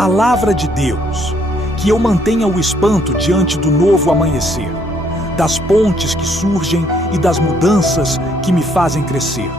Palavra de Deus, que eu mantenha o espanto diante do novo amanhecer, das pontes que surgem e das mudanças que me fazem crescer.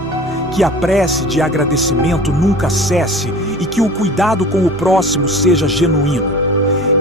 Que a prece de agradecimento nunca cesse e que o cuidado com o próximo seja genuíno.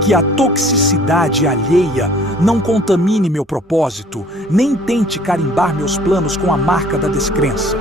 Que a toxicidade alheia não contamine meu propósito, nem tente carimbar meus planos com a marca da descrença.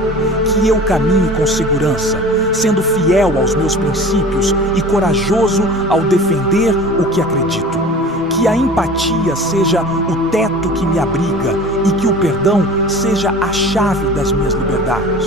Que eu caminhe com segurança, sendo fiel aos meus princípios e corajoso ao defender o que acredito. Que a empatia seja o teto que me abriga e que o perdão seja a chave das minhas liberdades.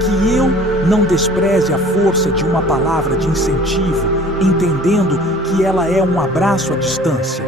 Que eu não despreze a força de uma palavra de incentivo, entendendo que ela é um abraço à distância.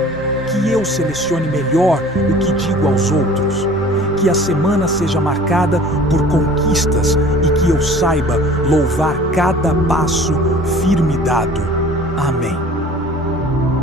Que eu selecione melhor o que digo aos outros. Que a semana seja marcada por conquistas e que eu saiba louvar cada passo firme dado. Amém.